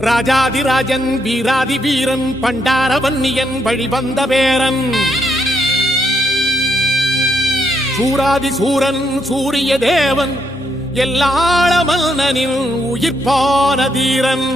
ராஜாதிராஜன் வீராதி வீரன் பண்டாரவன்னியன் வழிவந்த பேரன் சூராதி சூரன் சூரிய தேவன் எல்லாளமன்னனின் உயிர்ப்பான தீரன்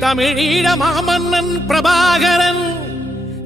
தமிழீழ மாமன்னன் பிரபாகரன்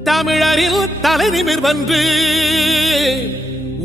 தமிழரில் தலைநிமிர் வந்து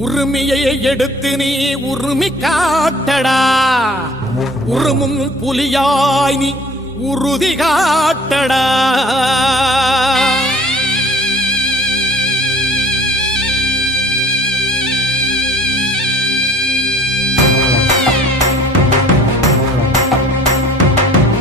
உரிமையை எடுத்து நீ உரிமை காட்டடா உருமும் புலியாய் நீ உறுதி காட்டடா.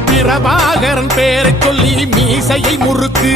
பிரபாகரன் பேரை சொல்லி மீசையை முறுக்கு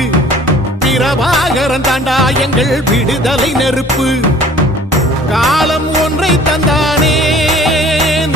பிரபாகரன் தாண்டா எங்கள் விடுதலை நெருப்பு காலம் ஒன்றை தந்தானே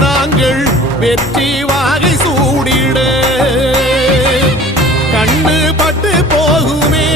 நாங்கள் வெற்றி வாகை சூடிட கண்ணு பட்டு போகுமே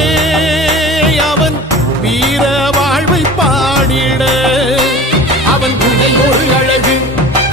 அவன் வீர வாழ்வை பாடிட அவன் குடை ஒரு அழகு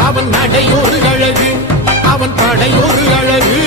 அவன் நடை ஒரு அழகு அவன் படை ஒரு அழகு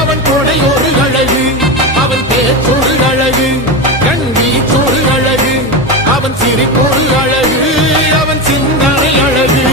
அவன் கொடை ஒரு அழகு அவன் பேச்சொரு அழகு கண் வீச்சொரு அழகு அவன் சிரிப்பொரு அழகு அவன் சிந்தனை அழகு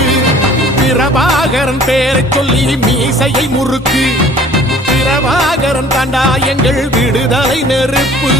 பிரபாகரன் பேரை சொல்லி மீசையை முறுக்கு பிரபாகரன் தாண்டா எங்கள் விடுதலை நெருப்பு.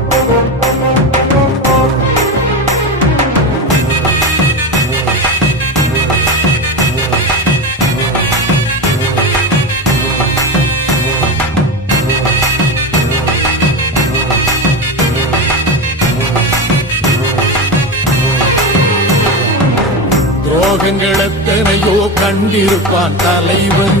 துரோகங்கள் எத்தனையோ கண்டிருப்பான் தலைவன்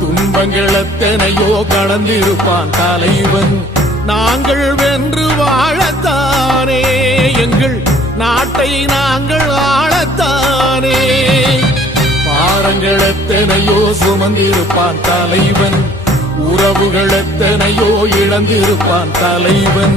துன்பங்கள் எத்தனையோ கடந்திருப்பான் தலைவன் நாங்கள் வென்று வாழத்தானே எங்கள் நாட்டை நாங்கள் ஆளத்தானே பாரங்கள் எத்தனையோ சுமந்திருப்பான் தலைவன் உறவுகள் எத்தனையோ இழந்திருப்பான் தலைவன்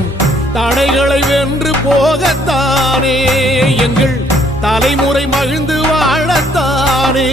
தடைகளை வென்று போகத்தானே எங்கள் தலைமுறை மகிழ்ந்து வாழத்தானே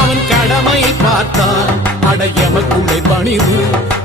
அவன் கடமையை பார்த்தான் அடையமக்குள்ளே பணிவு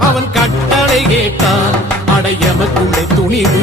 அவன் கட்டளை கேட்டான் அடையமக்குள்ளே துணிவு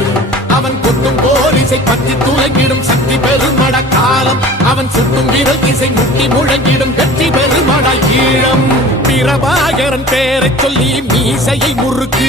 அவன் கொத்தும் போரிசை பற்றி துலங்கிடும் சக்தி பெருமட காலம் அவன் சுட்டும் விரல் இசை முட்டி முழங்கிடும் வெற்றி பெருமட ஈழம். பிரபாகரன் பேரை சொல்லி மீசையை முறுக்கு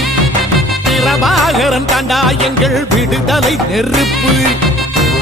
பிரபாகரன் தாண்டா எங்கள் விடுதலை நெருப்பு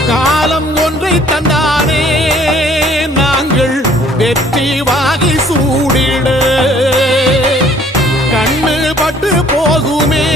காலம் ஒன்றை தந்தானே நாங்கள் வெற்றி வாகை சூடிட கண்ணு பட்டு போகுமே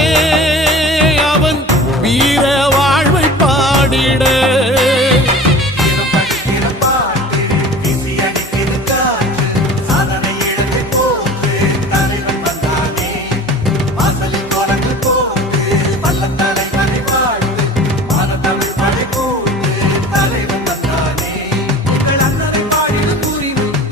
அவன் வீர வாழ்வை பாடிட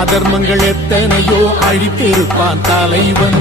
அதர்மங்கள் எத்தனையோ அழித்திருப்பான் தலைவன்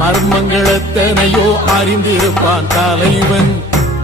மர்மங்கள் எத்தனையோ அறிந்திருப்பான் தலைவன்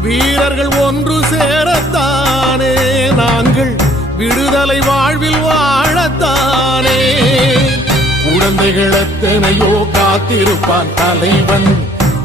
வீரர்கள் ஒன்று சேரத்தானே நாங்கள் விடுதலை வாழ்வில் வாழத்தானே குழந்தைகள் எத்தனையோ காத்திருப்பான் தலைவன்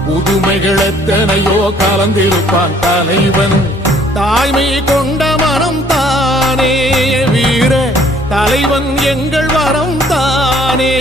புதுமைகள் எத்தனையோ கலந்திருப்பான் தலைவன் தாய்மை கொண்ட மனம் தானே வீர தலைவன் எங்கள் வரம் தானே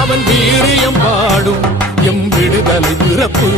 அவன் வீரியம் பாடும் எம் விடுதலை பிறப்பு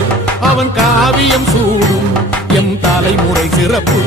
அவன் காவியம் சூடும் எம் தலைமுறை சிறப்பு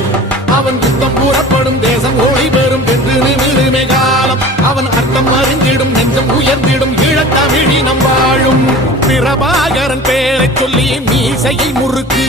அவன் யுத்தம் கூறப்படும் தேசம் ஒளி பெறும் என்று நிமிருமே காலம் அவன் அர்த்தம் அறிந்திடும் நெஞ்சம் உயர்ந்திடும் ஈழத்தமிழினம் வாழும். பிரபாகரன் பேரை சொல்லி மீசையை முறுக்கு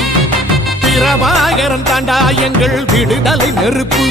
பிரபாகரன் தாண்டா எங்கள் விடுதலை நெருப்பு.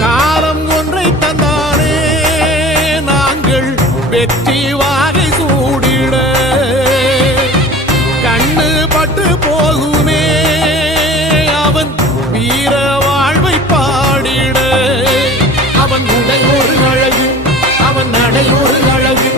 காலம் ஒன்றை தந்தானே நாங்கள் வெற்றி வாகை சூடிட. கண்ணு பட்டு போகுமே அவன் வீர வாழ்வை பாடிட. அவன் உடை ஒரு அழகு, அவன் நடை ஒரு அழகு,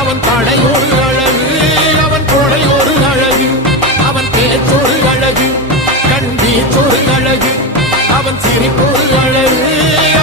அவன் படை ஒரு அழகு, அவன் கொடை ஒரு அழகு, அவன் பேச்சொரு அழகு, கண் வீச்சொரு அழகு, அவன் சிரிப்பொரு அழகு,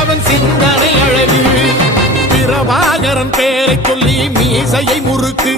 அவன் சிந்தனை அழகு. பிரபாகரன் பேரை சொல்லி மீசையை முறுக்கு.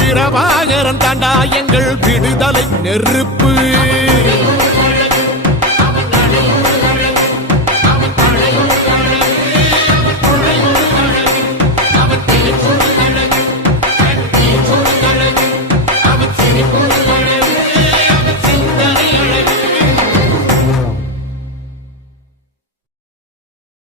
பிரபாகரன் தாண்டா எங்கள் விடுதலை நெருப்பு.